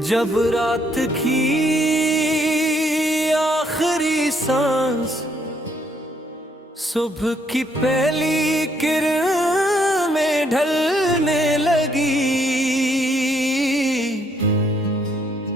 जब रात की आखिरी सांस सुबह की पहली किरण में ढलने लगी,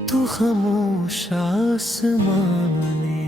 तो खामोश आसमान ने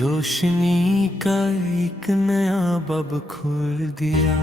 रोशनी का एक नया बब खोल दिया।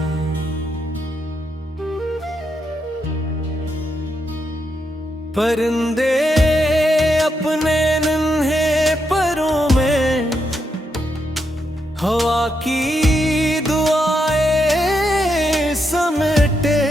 परिंदे अपने नन्हे परों में हवा की दुआएं समेटे,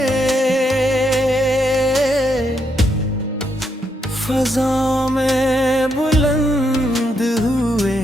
फज़ा में बुलंद हुए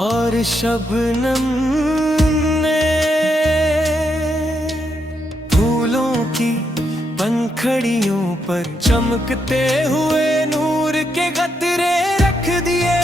और शबनम ने फूलों की पंखड़ियों पर चमकते हुए नूर के गतरे रख दिए।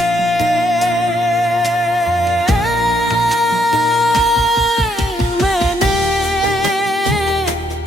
मैंने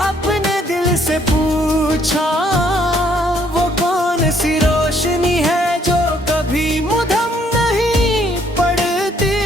अपने दिल से पूछा, वो कौन सी रोशनी है जो कभी मुधम नहीं पड़ती।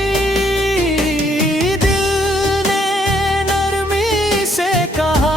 दिल ने नरमी से कहा,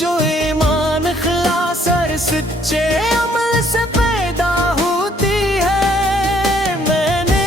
जो ईमान इखलास और सच्चे अमल से पैदा होती है। मैंने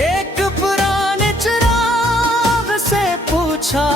एक पुराने चिराग से पूछा,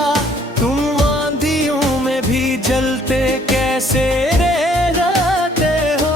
तुम आंधियों में भी जलते कैसे रहते हो।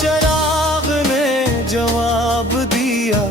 चिराग ने जवाब दिया,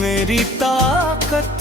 मेरी ताकत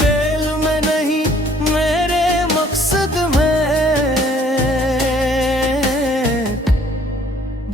तेल में नहीं मेरे मकसद में,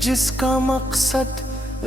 जिसका मकसद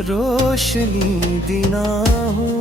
रोशनी देना हो,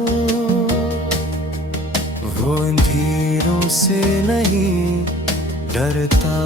वो अंधेरों से नहीं डरता।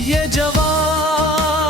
ये जवाब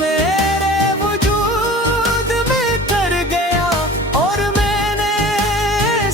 मेरे वजूद में कर गया और मैंने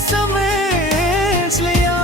समझ लिया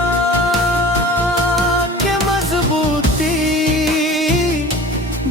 कि मजबूती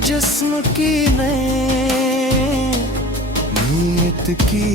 जिस्म की नहीं नीयत की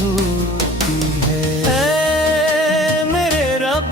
होती है। ऐ मेरे रब,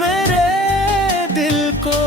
मेरे दिल को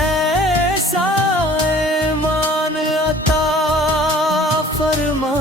ऐसा ईमान अता फरमा,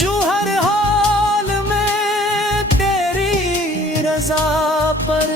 जो हर हाल में तेरी रजा पर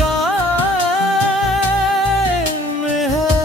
कायम है।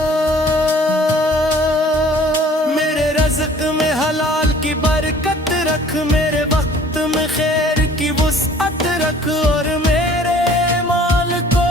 मेरे रज़्क़ में हलाल की बरकत रख, मेरे वक्त में खैर की वुसअत रख, और मेरे माल को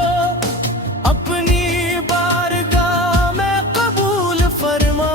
अपनी बारगाह में कबूल फरमा।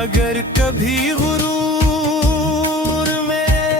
अगर कभी गुरूर मेरे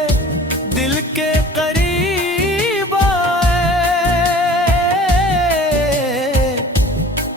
दिल के करीब आए,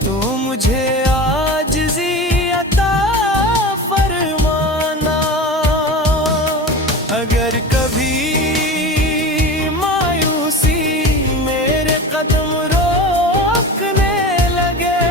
तो मुझे आजिज़ी अता फरमाना। अगर कभी मायूसी मेरे कदम रोकने लगे,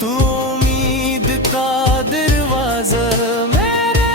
तो उम्मीद का दरवाज़ा मेरे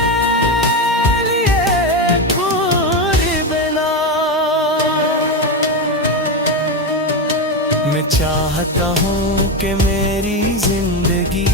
लिए खोल देना। मैं चाहता हूँ कि मेरी जिंदगी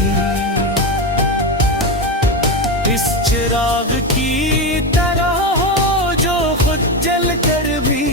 इस चिराग की तरह हो, जो खुद जल कर भी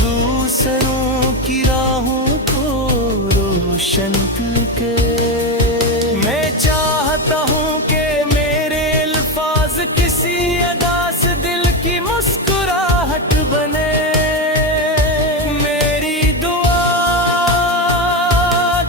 दूसरों की राहों को रोशन करके। मैं चाहता हूँ कि मेरे अल्फाज किसी अदा से दिल की मुस्कुराहट बने। मेरी दुआ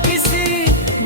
किसी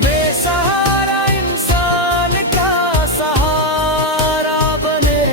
बेसहारा इंसान का सहारा बने,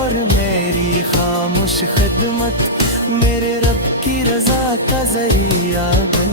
और मेरी खामोश खिदमत मेरे रब की रजा का जरिया बन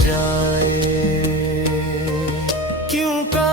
जाए। क्यों का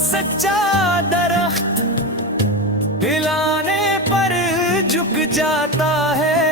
सच्चा दरख्त हिलाने पर झुक जाता है।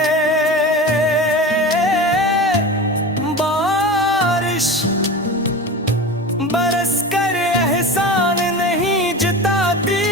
बारिश बरस कर एहसान नहीं जताती,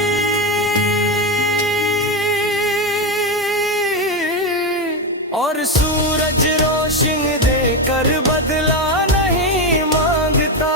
और सूरज रोशनी देकर बदला नहीं मांगता।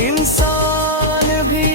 इंसान भी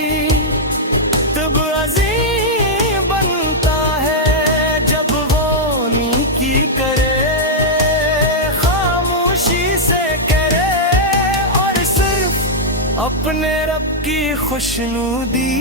तब अजीम बनता है जब वो नेकी करे, खामोशी से करे, और सिर्फ अपने रब की खुशनुदी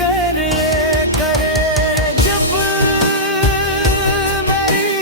करे। जब मेरी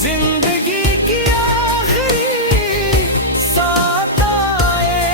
जिंदगी की आखिरी साथ आए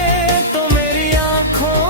तो मेरी आंखों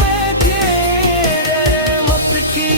में तेरे रहमत की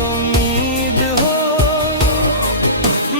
उम्मीद हो,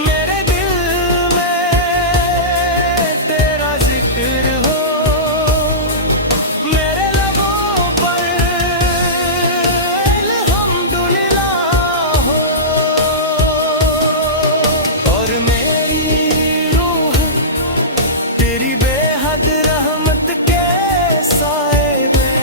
मेरे दिल में तेरा जिक्र हो, मेरे लबों पर अल्हम्दुलिल्लाह हो, और मेरी रूह तेरी बेहद रहमत के साए में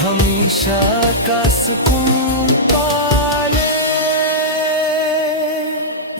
हमेशा का सुकून पाले।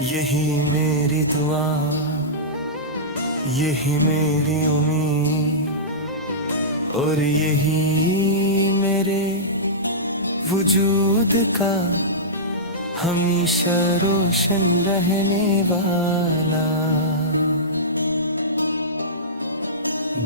यही मेरी दुआ, यही मेरी उम्मीद, और यही मेरे वजूद का हमेशा रोशन रहने वाला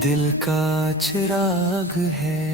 दिल का चिराग है।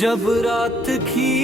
जब रात की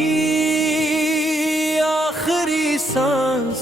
आखिरी सांस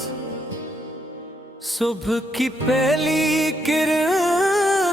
सुबह की पहली किरण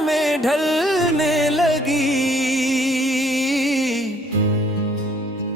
में ढलने लगी,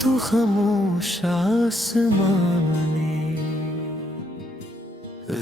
तो खामोश आसमान ने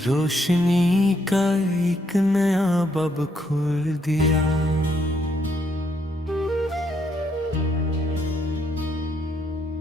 रोशनी का एक नया बब खोल दिया।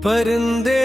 परिंदे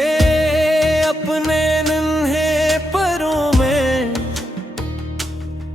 अपने नन्हे परों में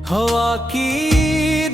हवा की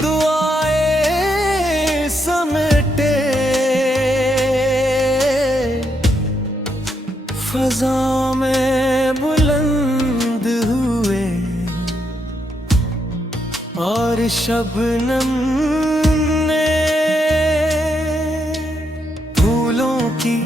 दुआएं समेटे, फजा में बुलंद हुए, और शबनम ने फूलों की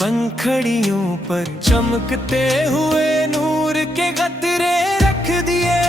पंखड़ियों पर चमकते हुए नूर के कतरे रख दिए।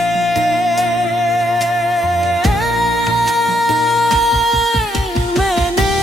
मैंने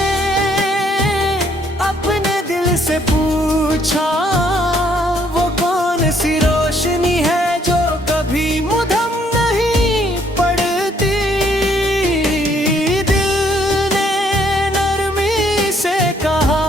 अपने दिल से पूछा, वो कौन सी रोशनी है जो कभी मुधम नहीं पड़ती। दिल ने नरमी से कहा,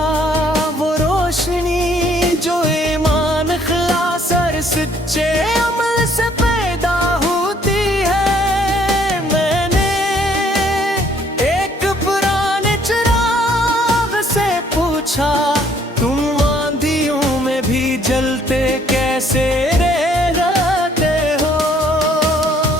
जो ईमान इखलास और सच्चे अमल से पैदा होती है। मैंने एक पुराने चिराग से पूछा, तुम आंधियों में भी जलते कैसे रहते हो।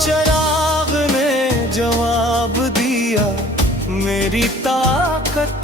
चिराग ने जवाब दिया, मेरी ताकत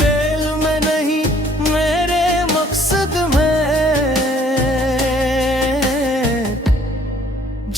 तेल में नहीं मेरे मकसद में,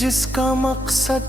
जिसका मकसद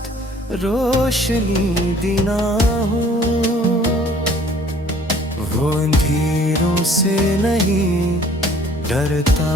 रोशनी देना हो, वो अंधेरों से नहीं डरता।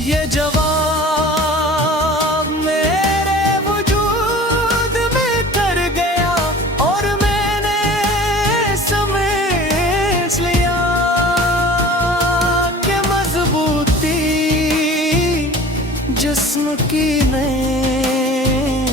ये जवाब मेरे वजूद में कर गया, और मैंने समझ लिया कि मजबूती जिस्म की नहीं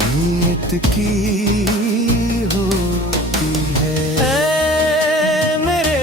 नीयत की होती है। मेरे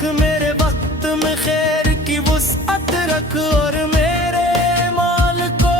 रख मेरे वक्त में खैर की वुसअत रख और मेरे माल को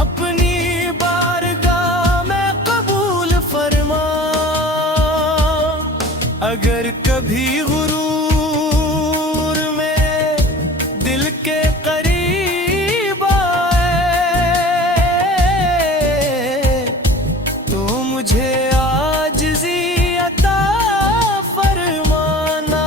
अपनी बारगाह में कबूल फरमा। अगर कभी गुरूर में दिल के करीब आए तो मुझे आजिज़ी अता फरमाना।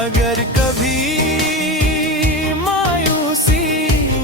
अगर कभी मायूसी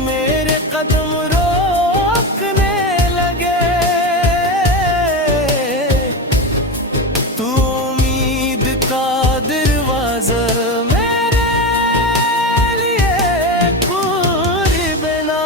मेरे कदम रोकने लगे तो उम्मीद का दरवाज़ा मेरे लिए खोल देना।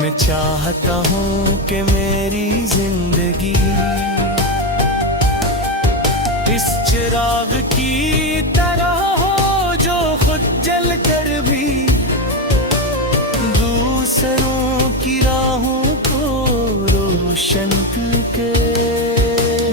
मैं चाहता हूँ कि मेरी जिंदगी इस चिराग की तरह हो जो खुद जल कर भी दूसरों की राहों को रोशन करके।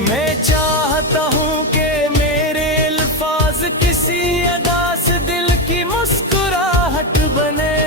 मैं चाहता हूँ कि मेरे अल्फाज किसी अदा से दिल की मुस्कुराहट बने।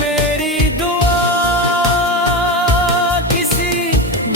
मेरी दुआ किसी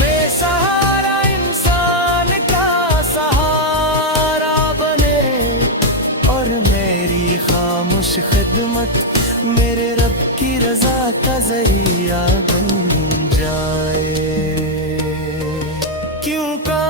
बेसहारा इंसान का सहारा बने और मेरी खामोश खिदमत मेरे रब की रजा का जरिया बन जाए। क्यों का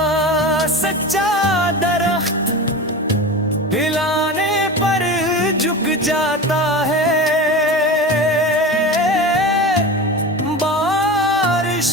सच्चा दरख्त हिलाने पर झुक जाता है, बारिश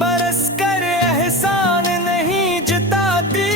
बरस कर एहसान नहीं जताती।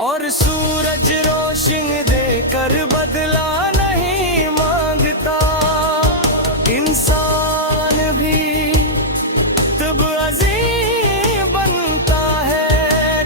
और सूरज रोशनी देकर बदला नहीं मांगता। इंसान भी तब अजीम बनता है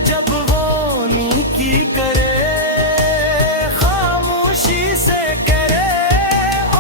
जब वो नेकी करे, खामोशी से करे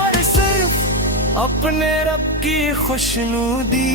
और सिर्फ अपने रब की खुशनुदी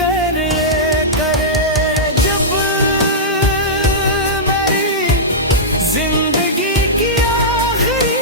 करे। जब मेरी जिंदगी की आखिरी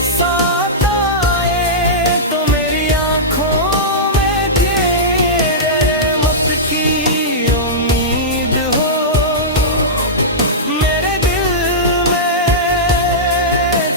साथ आए तो मेरी आंखों में तेरे रहमत की उम्मीद हो, मेरे दिल में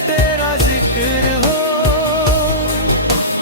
तेरा जिक्र हो,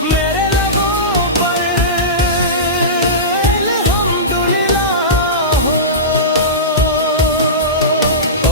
मेरे लबों पर अल्हम्दुलिल्लाह हो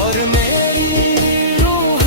और मेरी रूह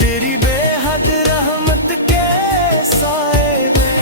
तेरी बेहद रहमत के साए में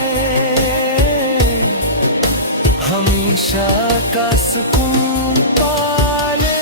हमेशा का सुकून पाले।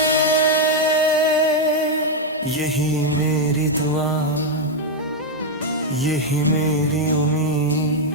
यही मेरी दुआ, यही मेरी उम्मीद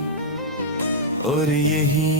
और यही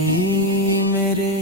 मेरे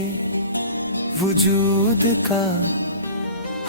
वजूद का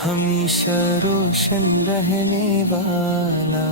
हमेशा रोशन रहने वाला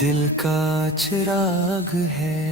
दिल का चिराग है।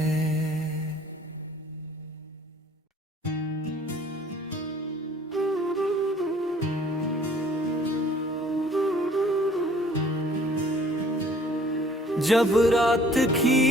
जब रात की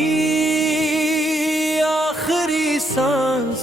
आखिरी सांस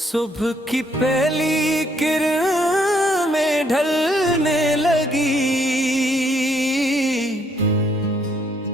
सुबह की पहली किरण में ढलने लगी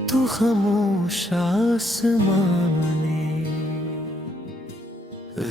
तो खामोश आसमान ने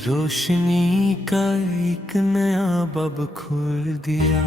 रोशनी का एक नया बब खोल दिया।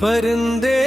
परिंदे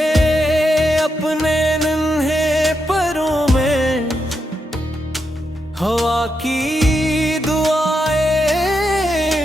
अपने नन्हे परों में हवा की दुआएं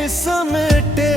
समेटे,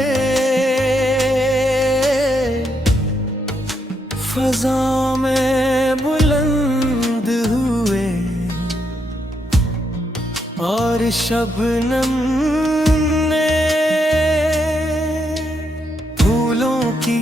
फजा में बुलंद हुए और शबनम ने फूलों की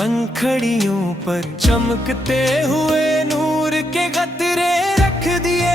पंखड़ियों पर चमकते हुए नूर के कतरे रख दिए।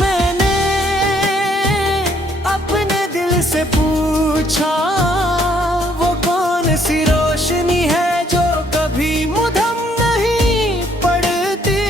मैंने अपने दिल से पूछा, वो कौन सी रोशनी है जो कभी मुधम नहीं पड़ती।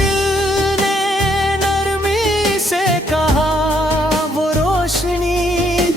दिल ने नरमी से कहा, वो रोशनी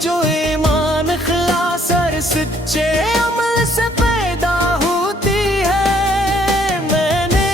जो ईमान इखलास और सच्चे अमल से पैदा होती है। मैंने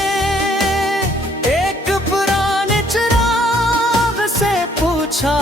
एक पुराने चिराग से पूछा,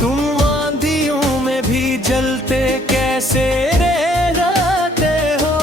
तुम आंधियों में भी जलते कैसे रहते हो।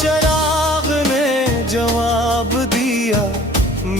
चिराग ने जवाब दिया,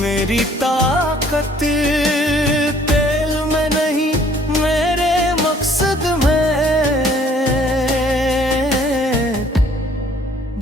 मेरी ताकत तेल में नहीं, मेरे मकसद में,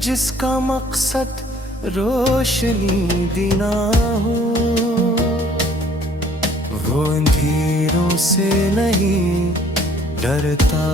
जिसका मकसद रोशनी देना हो। वो अंधेरों से नहीं डरता।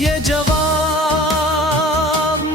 ये जवाब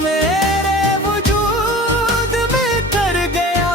मेरे वजूद में कर गया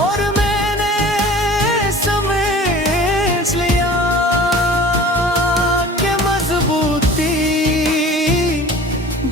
और मैंने समझ लिया कि मजबूती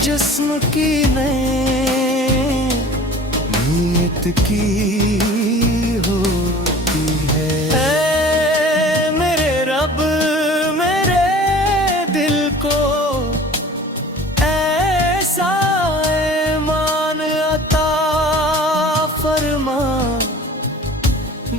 जिस्म की नहीं, नीयत की होती है। ऐ मेरे रब, मेरे दिल को ऐसा ईमान अता फरमा,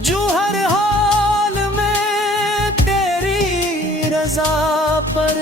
जो हर हाल में तेरी रजा पर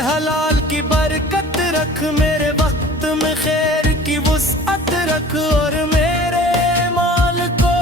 हलाल की बरकत रख, मेरे वक्त में खैर की वुसअत रख, और मेरे माल को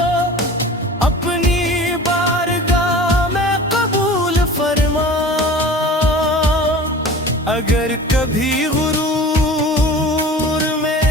अपनी बारगाह में कबूल फरमा। अगर कभी गुरूर में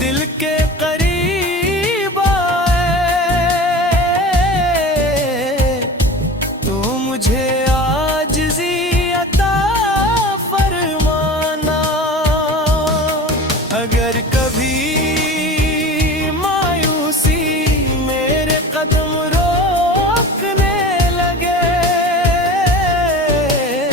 दिल के करीब आए तो मुझे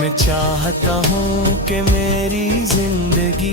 मैं चाहता हूँ कि मेरी जिंदगी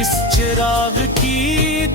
इस चिराग की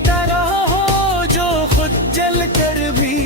तरह हो, जो खुद जल कर भी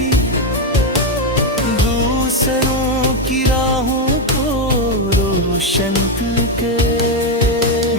दूसरों की राहों को रोशन करके।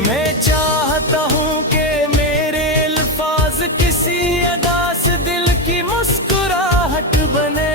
मैं चाहता हूँ कि मेरे अल्फाज किसी अदा से दिल की मुस्कुराहट बने।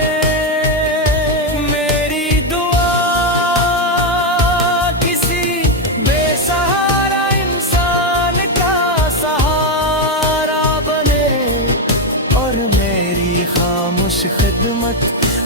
खिदमत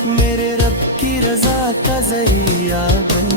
मेरे रब की रजा का जरिया बन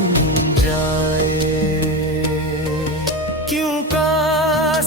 जाए। क्यों का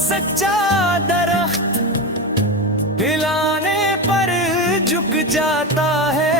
सच्चा दरख्त हिलाने पर झुक जाता है,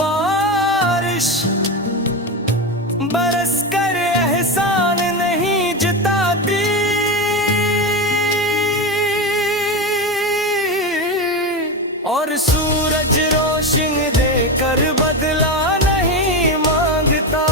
बारिश बरस कर एहसान नहीं जताती। और सूरज रोशनी देकर बदला नहीं मांगता।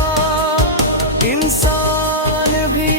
इंसान भी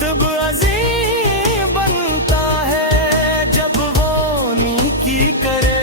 तब अजीम बनता है जब वो नेकी करे,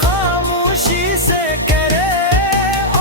खामोशी से करे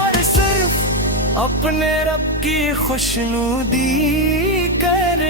और सिर्फ अपने रब की खुशनुदी करे।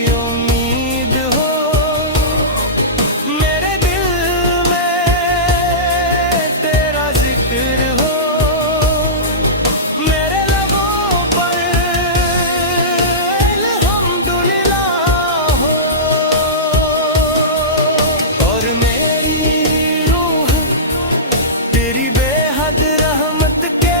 तेरी बेहद रहमत के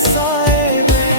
साए में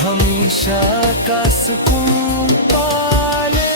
हमेशा का सुकून पाले।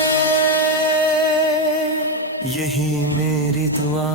यही मेरी दुआ,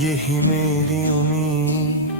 यही मेरी उम्मीद,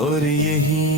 और यही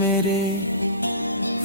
मेरे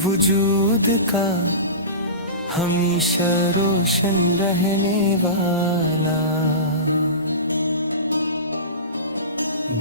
वजूद का हमेशा रोशन रहने वाला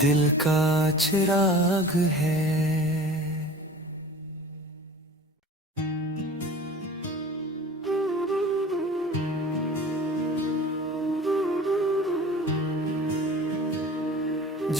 दिल का चिराग है।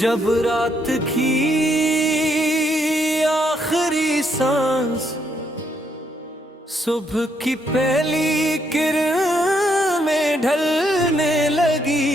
जब रात की आखिरी सांस सुबह की पहली किरण में ढलने लगी,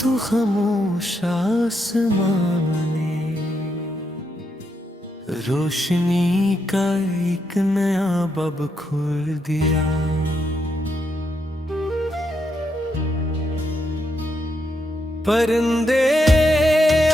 तू खामोश आसमान ने रोशनी का एक नया बब खोल दिया। परिंदे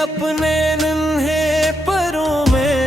अपने नन्हे परों में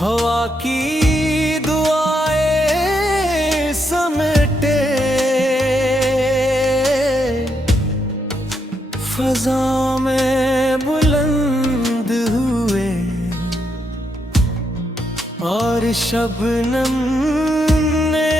हवा की दुआएं समेटे, फजा में बुलंद हुए और शबनम ने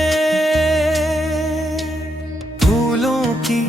फूलों की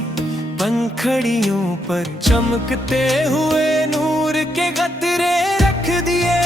पंखड़ियों पर चमकते हुए नूर के कतरे रख दिए।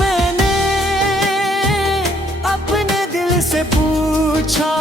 मैंने अपने दिल से पूछा,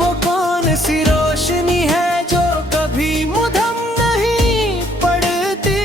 वो कौन सी रोशनी है जो कभी मुधम नहीं पड़ती।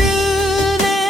दिल ने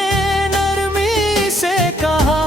नरमी से कहा,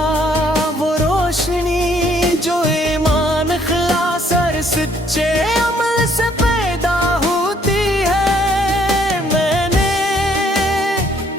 जो ईमान इखलास और सच्चे अमल से पैदा होती है। मैंने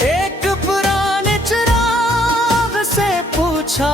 एक पुराने चिराग से पूछा,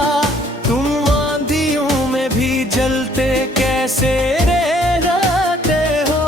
तुम आंधियों में भी जलते कैसे रहते हो।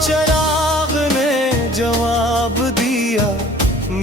चिराग ने जवाब दिया,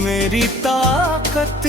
मेरी ताकत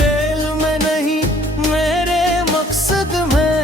तेल में नहीं मेरे मकसद में,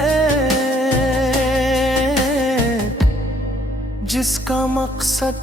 जिसका मकसद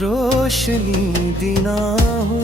रोशनी देना हो।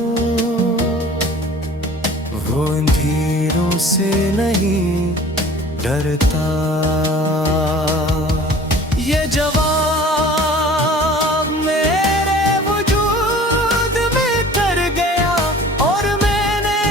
वो अंधेरों से नहीं डरता। ये जवाब मेरे वजूद में कर गया और मैंने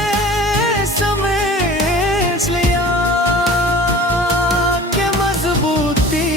समझ लिया कि मजबूती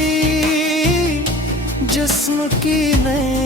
जिस्म की नहीं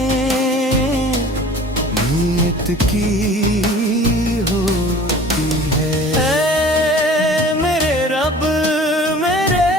नीयत की होती है। ऐ मेरे रब, मेरे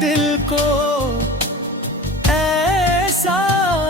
दिल को ऐसा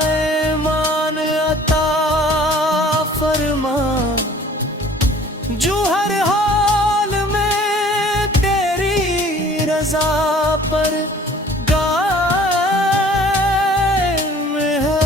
ईमान अता फरमा, जो हर हाल में तेरी रजा पर कायम है।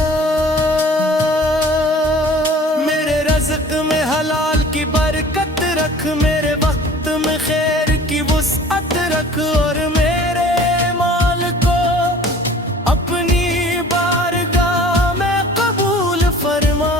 मेरे रज़्क़ में हलाल की बरकत रख, मेरे वक्त में खैर की वुसअत रख, और मेरे माल को अपनी बारगाह में कबूल फरमा।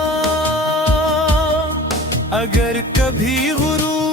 अगर कभी गुरूर